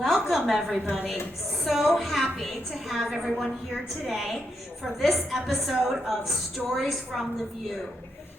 Welcome everybody. So happy to have everyone here today for this episode of Stories from the View,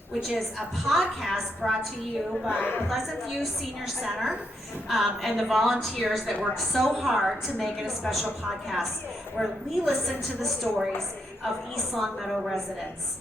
which is a podcast brought to you by Pleasant View Senior Center and the volunteers that work so hard to make it a special podcast where we listen to the stories of East Longmeadow residents.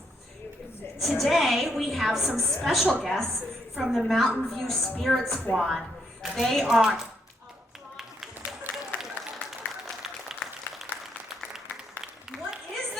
Today we have some special guests from the Mountainview Spirit Squad. They are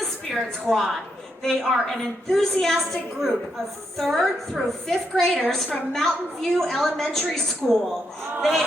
Spirit Squad. They are an enthusiastic group of 3rd through 5th graders from Mountainview Elementary School. They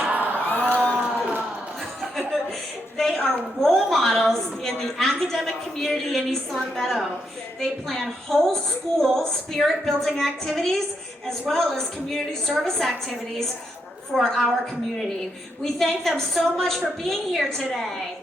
are role models in the academic community in East Longmeadow. They plan whole school spirit building activities as well as community service activities for our community. We thank them so much for being here today.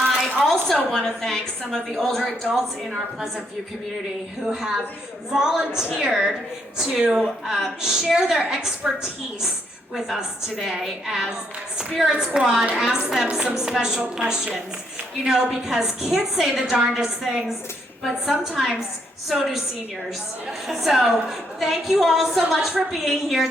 I also want to thank some of the older adults in our Pleasant View community who have volunteered to share their expertise with us today as Spirit Squad asks them some special questions. You know, because kids say the darndest things, but sometimes so do seniors. So thank you all so much for being here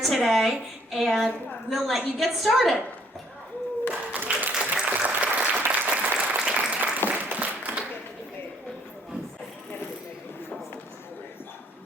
today, and we'll let you get started.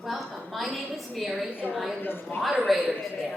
Welcome. My name is Mary, and I am the moderator today.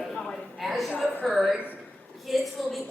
As you have heard, kids will be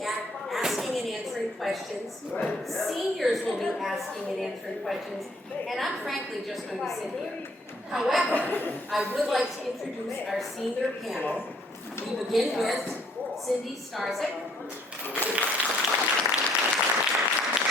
asking and answering questions. Seniors will be asking and answering questions, and I'm frankly just going to sit here. However, I would like to introduce our senior panel. We begin with Cindy Starzik,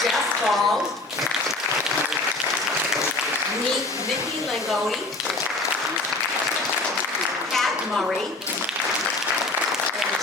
Jeff Ball, Nikki Langoni, Murray, and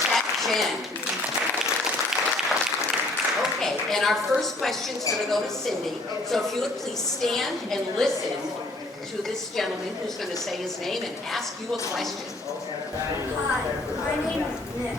Chet Jen. Okay, and our first question is going to go to Cindy. So if you would please stand and listen to this gentleman who's going to say his name and ask you a question. Hi, my name is Nick.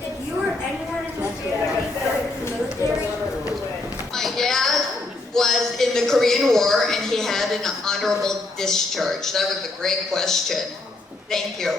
Did you or anyone in the family go to the military? My dad was in the Korean War and he had an honorable discharge. That was a great question. Thank you.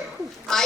My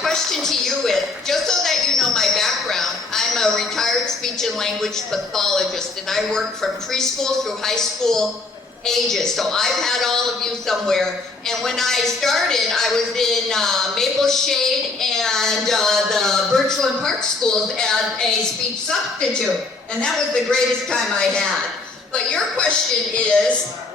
question to you is, just so that you know my background, I'm a retired speech and language pathologist, and I work from preschool through high school ages, so I've had all of you somewhere. And when I started, I was in Maple Shade and the Birchland Park schools as a speech substitute, and that was the greatest time I had. But your question is,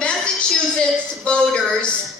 Massachusetts voters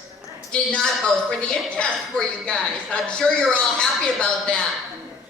did not vote for the in-test for you guys. I'm sure you're all happy about that.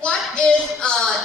What is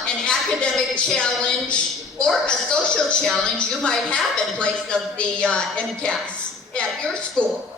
an academic challenge or a social challenge you might have in place of the MCAS at your school?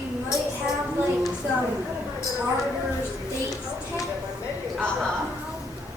You might have like some harder states test.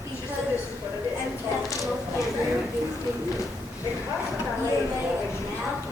Because MCAS is a very big thing. EMA and math.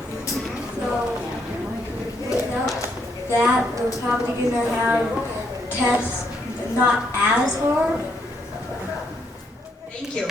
So without that, we're probably going to have tests not as hard. Thank you.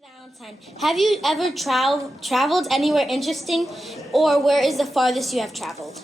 Valentine, have you ever traveled anywhere interesting, or where is the farthest you have traveled?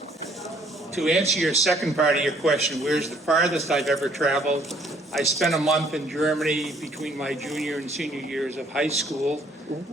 To answer your second part of your question, where's the farthest I've ever traveled? I spent a month in Germany between my junior and senior years of high school.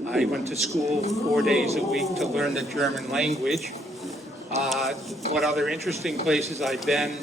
I went to school 4 days a week to learn the German language. What other interesting places I've been?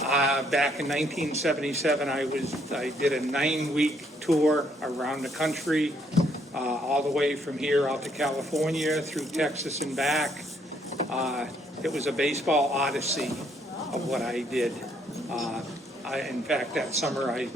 Back in 1977, I did a 9-week tour around the country, all the way from here out to California, through Texas and back. It was a baseball odyssey of what I did. In fact, that summer I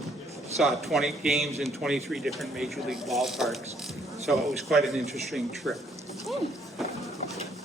saw 20 games in 23 different Major League ballparks. So it was quite an interesting trip.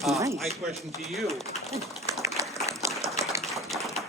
Nice. My question to you,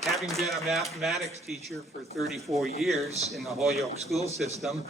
having been a mathematics teacher for 34 years in the Holyoke school system,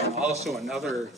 and also another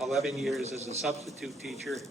11 years as a substitute teacher,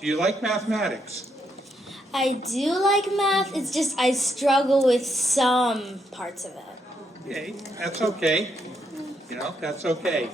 Do you like mathematics? I do like math. It's just I struggle with some parts of it. Okay, that's okay. You know, that's okay.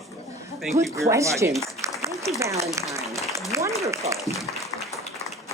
Thank Good you very much. questions. Thank you, Valentine. Wonderful.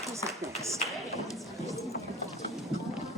Who's up next?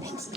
Thanks.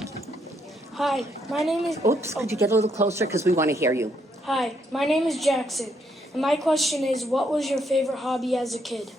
Hi, my name is. Oops, could you get a little closer because we want to hear you. Hi, my name is Jackson, and my question is, what was your favorite hobby as a kid?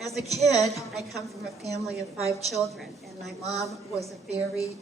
As a kid, I come from a family of 5 children, and my mom was a very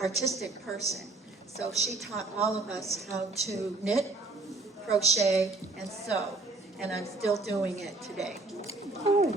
artistic person. So she taught all of us how to knit, crochet, and sew, and I'm still doing it today. Oh.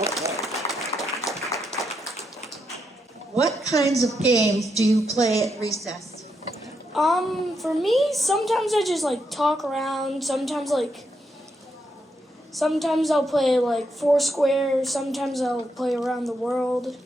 Okay. What kinds of games do you play at recess? For me, sometimes I just like talk around. Sometimes I'll play like Foursquare. Sometimes I'll play around the world.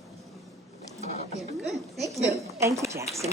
Very good, thank you. Thank you, Jackson.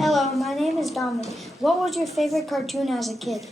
Hello, my name is Dominic. What was your favorite cartoon as a kid?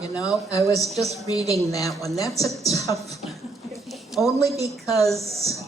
You know, I was just reading that one. That's a tough one. Only because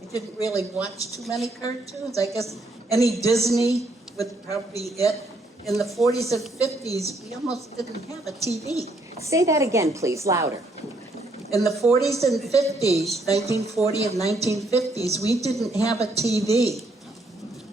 I didn't really watch too many cartoons. I guess any Disney would probably be it. In the 40s and 50s, we almost didn't have a TV. Say that again, please, louder. In the 40s and 50s, 1940 and 1950s, we didn't have a TV.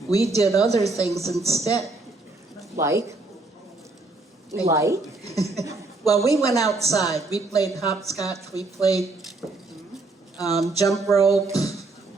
We did other things instead. Like? Well, we went outside. We played hopscotch. We played jump rope,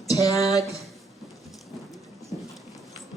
tag,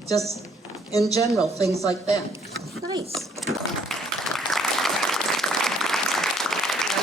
just in general, things like that. Nice.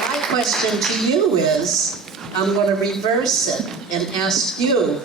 My question to you is, I'm going to reverse it and ask you,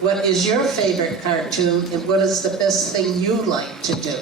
what is your favorite cartoon and what is the best thing you like to do?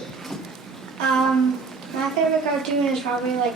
My favorite cartoon is probably like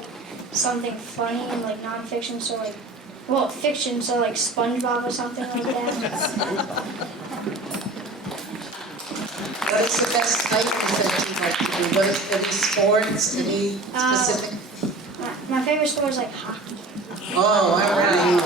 something funny and like nonfiction, so like, well, fiction, so like SpongeBob or something like that. What is the best type that you like to do? What is any sports, any specific? My favorite sport is like hockey. Oh, all right.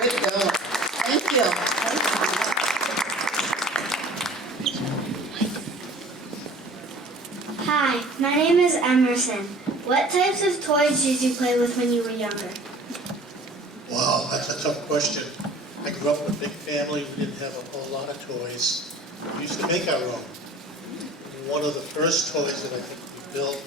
Good going. Thank you. Hi, my name is Emerson. What types of toys did you play with when you were younger? Wow, that's a tough question. I grew up in a big family. We didn't have a whole lot of toys. We used to make our own. One of the first toys that I think we built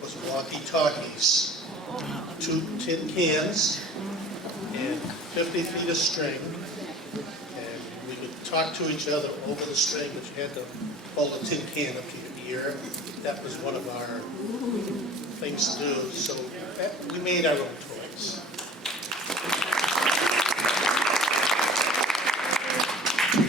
was walkie-talkies. 2 tin cans and 50 feet of string. And we would talk to each other over the string, but you had to hold a tin can up to your ear. That was one of our things to do. So we made our own toys.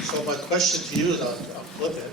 So my question to you is, I'll flip it.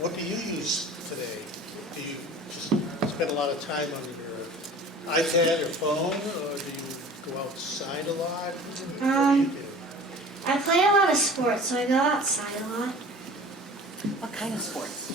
What do you use today? Do you just spend a lot of time on your iPad or phone, or do you go outside a lot? What do you do? I play a lot of sports, so I go outside a lot. What kind of sports?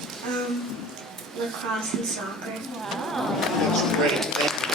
Lacrosse and soccer. That's great, thank you.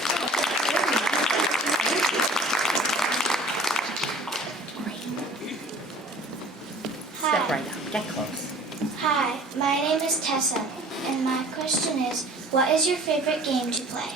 Step right out. Get close. Hi, my name is Tessa, and my question is, what is your favorite game to play?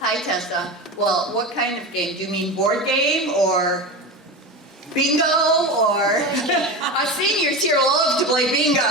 Hi, Tessa. Well, what kind of game? Do you mean board game or bingo or? Us seniors here love to play bingo.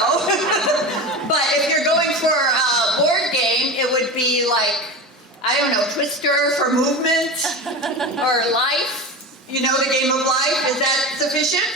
But if you're going for a board game, it would be like, I don't know, Twister for movement or life. You know the game of life? Is that sufficient?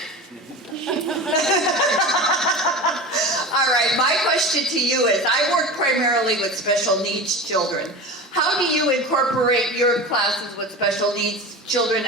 All right, my question to you is, I work primarily with special needs children. How do you incorporate your classes with special needs children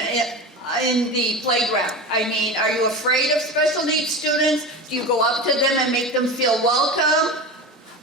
in the playground? I mean, are you afraid of special needs students? Do you go up to them and make them feel welcome?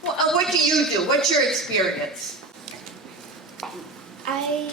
What do you do? What's your experience? I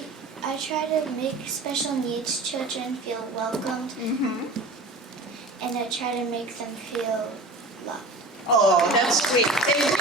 try to make special needs children feel welcomed. and I try to make them feel loved. Oh, that's sweet. Thank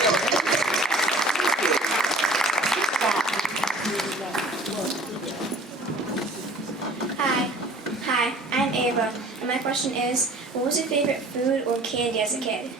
Hi, I'm Ava, and my question is, what was your favorite food or candy as a kid?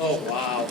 Oh, wow.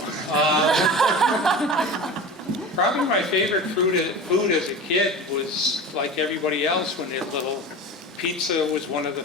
Probably my favorite food as a kid was like everybody else when they're little. Pizza was one of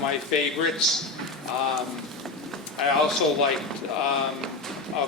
my favorites. I also liked a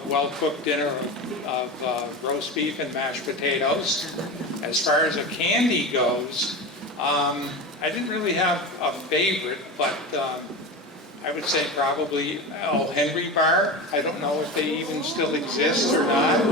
well-cooked dinner of roast beef and mashed potatoes. As far as a candy goes, I didn't really have a favorite, but I would say probably Henry Bar. I don't know if they even still exist or not,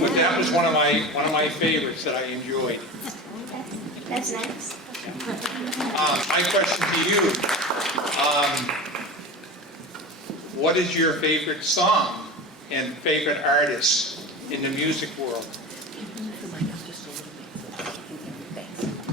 but that was one of my favorites that I enjoyed. That's nice. My question to you, what is your favorite song and favorite artist in the music world?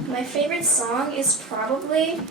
My favorite song is probably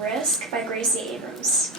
Risk by Gracie Abrams.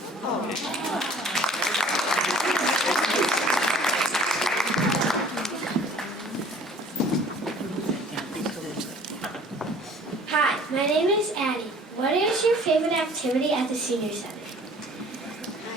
Hi, my name is Addie. What is your favorite activity at the Senior Center?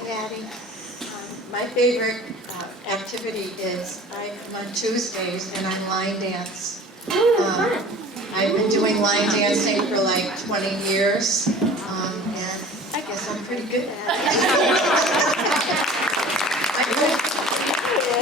Hi, Addie. My favorite activity is I'm on Tuesdays and I line dance. Fun. I've been doing line dancing for like 20 years, and I guess I'm pretty good at it.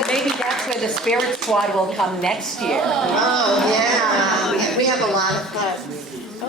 Maybe that's where the Spirit Squad will come next year. Oh, yeah. We have a lot of fun.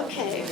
Okay.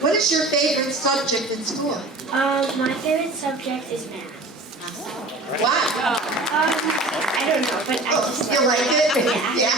What is your favorite subject in school? My favorite subject is math. What? I don't know, but I just You like it? Yeah.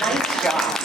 Nice job.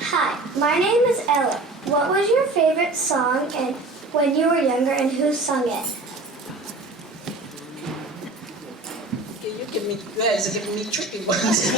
Hi, my name is Ella. What was your favorite song and when you were younger and who sung it? You guys are giving me tricky ones.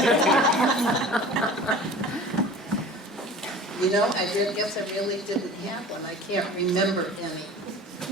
You know, I guess I really didn't have one. I can't remember any.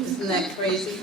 Isn't that crazy?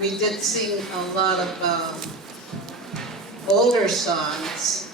We did sing a lot of older songs.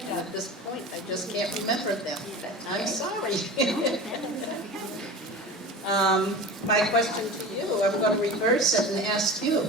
And at this point, I just can't remember them. I'm sorry. My question to you, I'm going to reverse it and ask you,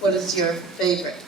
what is your favorite?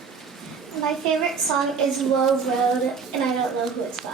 My favorite song is Low Road, and I don't know who it's by.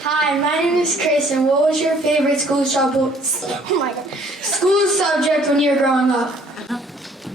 Hi, my name is Chris, and what was your favorite school subject when you were growing up?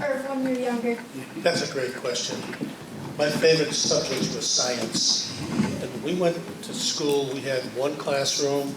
Or when you were younger? That's a great question. My favorite subject was science. And when we went to school, we had one classroom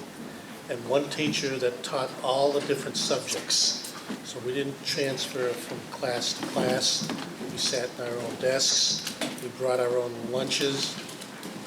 and one teacher that taught all the different subjects. So we didn't transfer from class to class. We sat in our own desks. We brought our own lunches.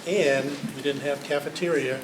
And we didn't have cafeteria.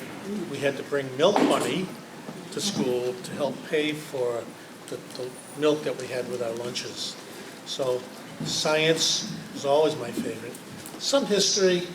We had to bring milk money to school to help pay for the milk that we had with our lunches. So science was always my favorite. Some history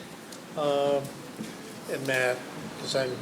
and math, because I'm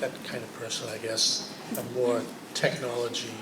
that kind of person, I guess. I'm more technology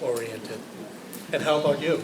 oriented. And how about you?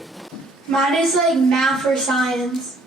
Mine is like math or science.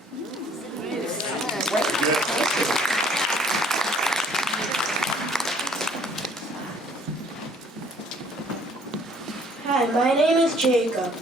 Hi, my name is Jacob.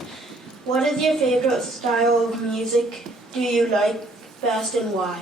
What is your favorite style of music do you like best and why?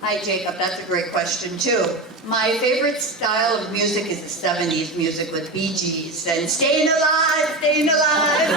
Hi, Jacob. That's a great question, too. My favorite style of music is the 70s music with Bee Gees and Staying Alive, Staying Alive.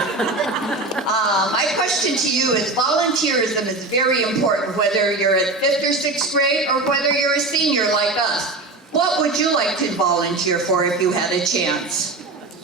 My question to you is volunteerism is very important, whether you're at 5th or 6th grade or whether you're a senior like us. What would you like to volunteer for if you had a chance?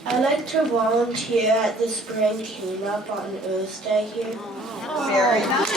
I like to volunteer at the spring cleanup on Earth Day here. Very nice.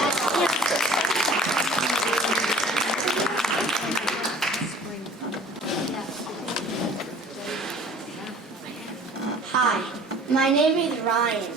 Hi, my name is Ryan.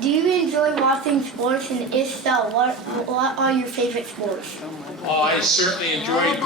Do Do you enjoy watching sports, and if so, what are your favorite sports? Oh, I certainly enjoy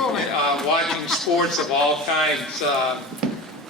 watching sports of all kinds,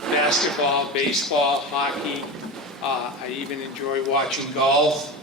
basketball, baseball, hockey. I even enjoy watching golf.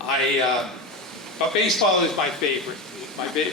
But baseball is my favorite.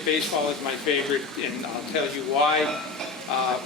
Baseball is my favorite, and I'll tell you why.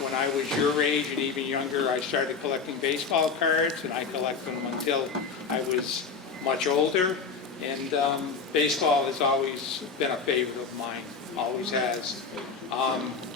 When I was your age and even younger, I started collecting baseball cards, and I collected them until I was much older. And baseball has always been a favorite of mine, always has.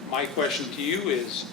My question to you is,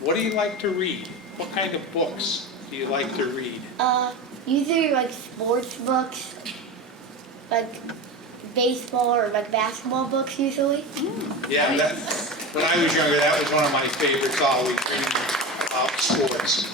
what do you like to read? What kind of books do you like to read? Usually like sports books, like baseball or like basketball books usually. Yeah, when I was younger, that was one of my favorites, always reading about sports.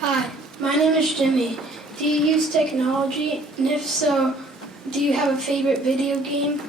Hi, my name is Jimmy. Do you use technology? And if so, do you have a favorite video game?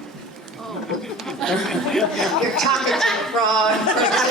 You're talking to the wrong person.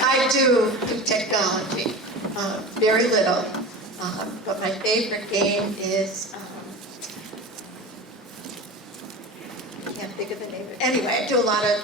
I do technology, very little, but my favorite game is, I can't think of the name of it. Anyway, I do a lot of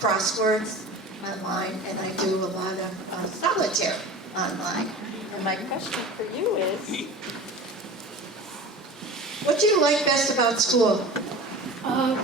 crosswords online, and I do a lot of solitaire online. And my question for you is, what do you like best about school?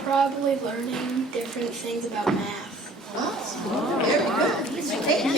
Probably learning different things about math. Oh, very good. Thank you.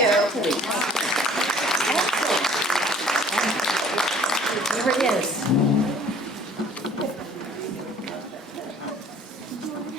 Here it is.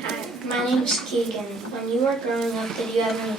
Hi, my name's Keegan. When you were growing up, did you have any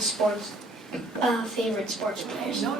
favorite sports players? Oh,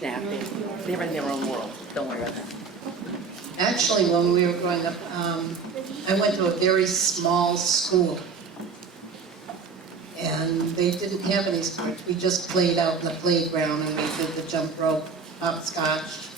yeah, they're in their own world. Don't worry about that. Actually, when we were growing up, I went to a very small school. And they didn't have any sports. We just played out in the playground and we did the jump rope, hopscotch.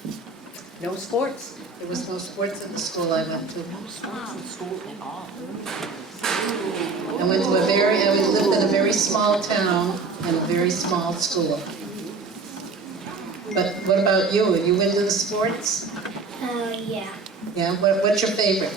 No sports. There was no sports at the school I went to. No sports in school at all. I lived in a very small town and a very small school. But what about you? Are you into the sports? Yeah. Yeah, what's your favorite?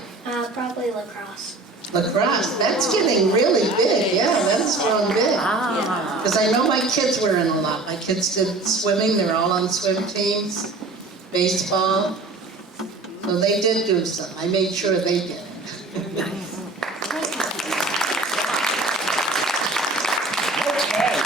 Probably lacrosse. Lacrosse, that's getting really big, yeah, that's grown big. Because I know my kids were in a lot. My kids did swimming, they're all on swim teams, baseball. So they did do some. I made sure they did. Okay,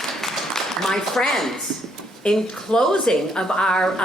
my friends, in closing of our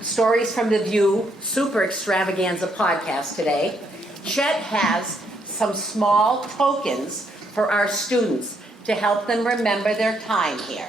Stories from the View Super Extravaganza podcast today, Chet has some small tokens for our students to help them remember their time here.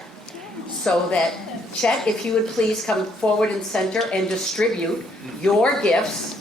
So that, Chet, if you would please come forward and center and distribute your gifts.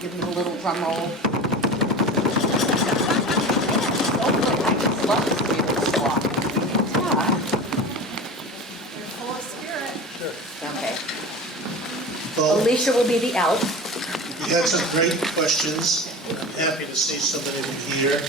Give me a little drum roll. Okay. Well, Alicia will be the elf. you had some great questions. I'm happy to see so many of you here.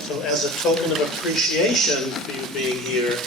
So as a token of appreciation for you being here,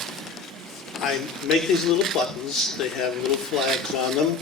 I make these little buttons. They have little flags on them.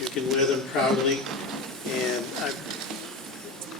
You can wear them proudly. And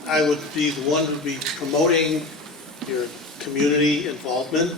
I would be the one who would be promoting your community involvement.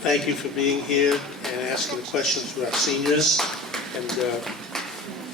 Thank you for being here and asking the questions to our seniors. And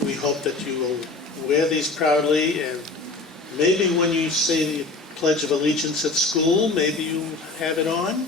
we hope that you will wear these proudly, and maybe when you say the Pledge of Allegiance at school, maybe you have it on,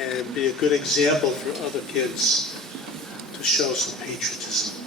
and be a good example for other kids to show some patriotism.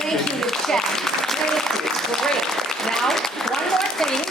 Thank you to Chet. Thank you. Great. Now, one more thing,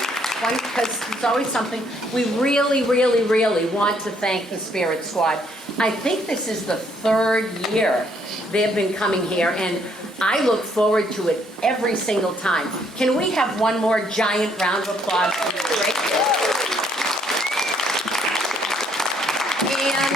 because it's always something. We really, really, really want to thank the Spirit Squad. I think this is the 3rd year they've been coming here, and I look forward to it every single time. Can we have one more giant round of applause for you? Great. And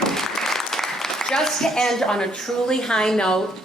Just to end on a truly high note,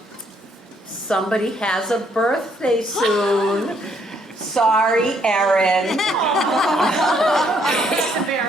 somebody has a birthday soon. Sorry, Erin.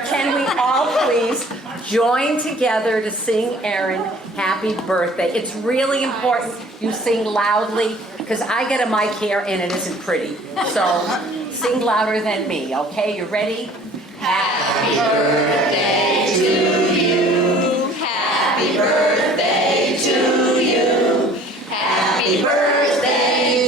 Can we all please join together to sing Erin happy birthday? It's really important you sing loudly because I get a mic here and it isn't pretty. So sing louder than me, okay? You ready? Happy birthday to you. Happy birthday to you. Happy birthday,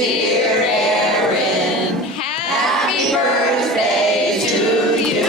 dear Erin. Happy birthday to you.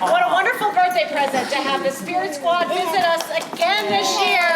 What a wonderful birthday present to have the Spirit Squad visit us again this year.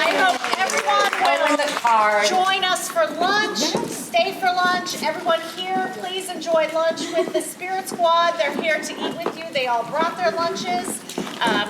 I hope everyone Oh, and the card. join us for lunch, stay for lunch. Everyone here, please enjoy lunch with the Spirit Squad. They're here to eat with you. They all brought their lunches.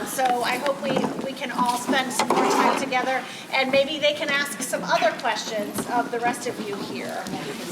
So I hope we can all spend some more time together, and maybe they can ask some other questions of the rest of you here.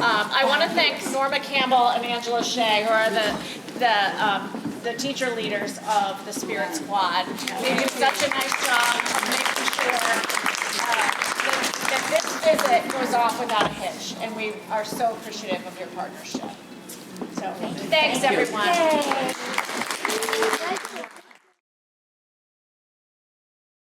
I want to thank Norma Campbell and Angela Shea, who are the teacher leaders of the Spirit Squad. They do such a nice job of making sure that this visit goes off without a hitch, and we are so appreciative of your partnership. So thanks, everyone.